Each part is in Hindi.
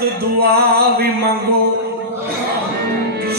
दस्त दुआ भी मंगो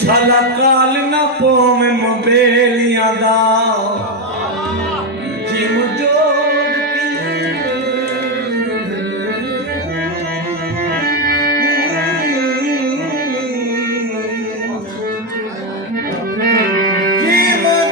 शाला काल ना पोवे मबेलियां दा जिम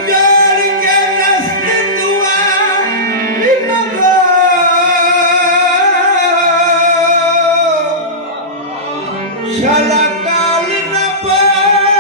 जोड़ के दस्त दुआ भी मंगो शाला काल ना पोवे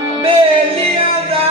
मबेलियां दा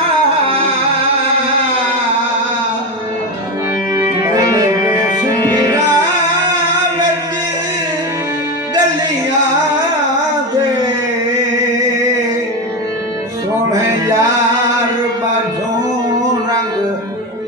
सोने यार बाझों रंग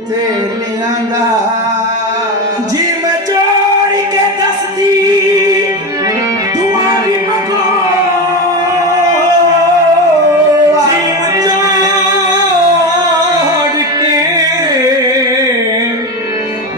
तेलियां दा जी मैं चोरी के दस्ती दुआ भी मंगो जी मैं चोरी के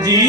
जी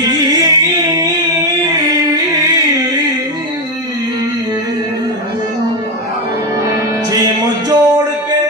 जिम जोड़ के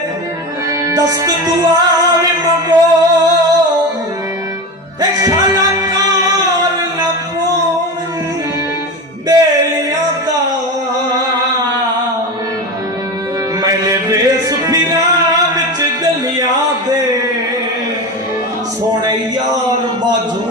दस्त दुआ भी मंगो एक शाला काल न पोवन बेलियां दा मैंने रेस फिरा विच गलियां दे सोने यार बाजू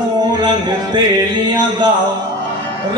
रंग तेलियां दा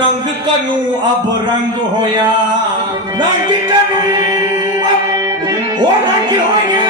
रंग कनू अब रंग होया रंग कनू वो रंग होया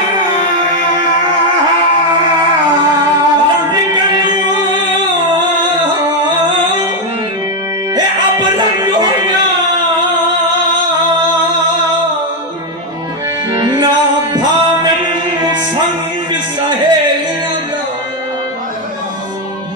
रंग कनू ए अब रंग होया ना भावन संग सहेलियां दा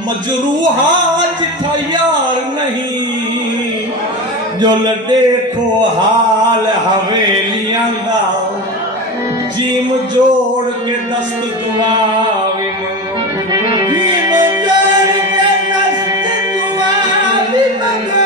मजरूहा जिथा यार नहीं जो देखो हाल हवेलियां दा जिम जोड़ के दस्त दुआ भी मंगो जिम जोड़ के दस्त दुआ भी मंगो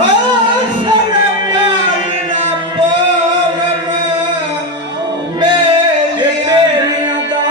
ओ साला काल ना पोवे मबेलियां दा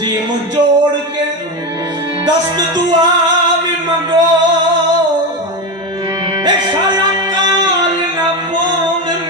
जिम जोड़ के दस्त दुआ भी मंगो एक शाला काल ना पोवन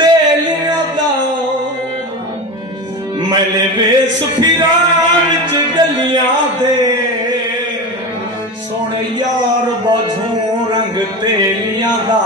बेलियां दा मैले वेस फिरा विच गलियां दे सोने यार बाझों रंग तेलियां दा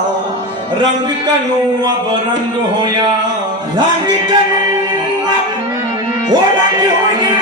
रंग कनू अब रंग होया रंग कनू अब वो रंग होया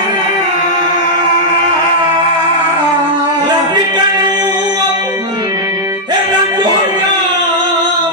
रंग कनू अब ए रंग होया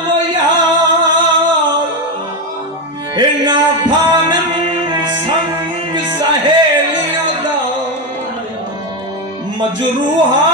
वो यार ए ना भानम संग सहेलियां दा मजरूहा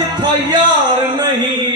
जिथा यार नहीं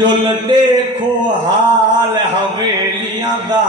जो देखो हाल हवेलियां दा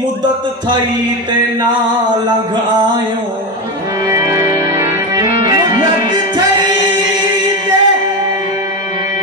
मुद्दत थई ते ना लंघ आयो मुद्दत थई ते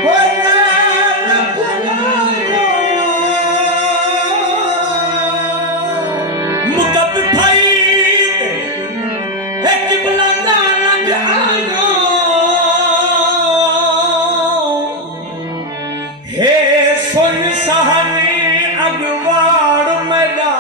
हो ना लंघ आयो मुद्दत थई ते एक बुलंदा लंघ आयो हे सुन सहनी अगवाड़ मैदा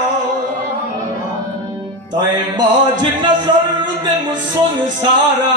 तय बाज नजर दिन सुन सारा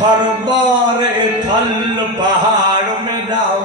घर बार थल पहाड़ में दाओ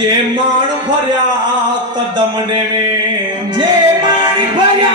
जे मान भरिया कदम ने में जे मान भरिया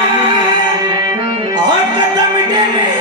कदम ने में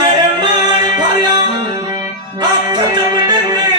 जे मान भरिया कदम ने में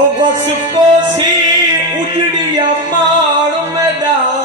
ओ बस कोसी उजड़िया मार में दाओ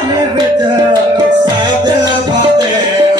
ਆਨੇ ਵਿੱਚ ਸੈਦ ਫਤਿਹ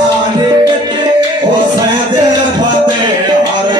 ਆਨੇ ਵਿੱਚ ਉਹ ਸੈਦ ਫਤਿਹ ਹਰ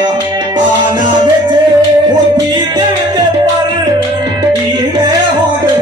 ਆਨਾ ਵਿੱਚ ਉਹ ਦੀਦੇ ਦੇ ਪਰ ਦੀਵੇ ਹੋਵੇ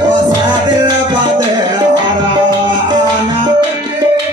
ਉਹ ਸੈਦ ਫਤਿਹ ਹਰ ਆਨਾ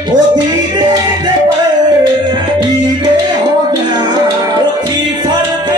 ਉਹ ਦੀਦੇ ਦੇ ਪਰ ਦੀਵੇ ਹੋਵੇ ਉਹ ਕੀ ਫਰਕ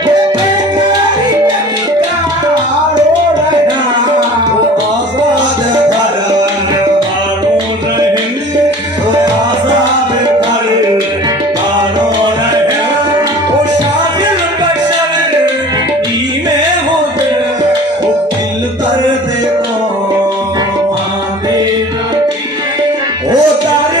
ਉਹ ਦਰ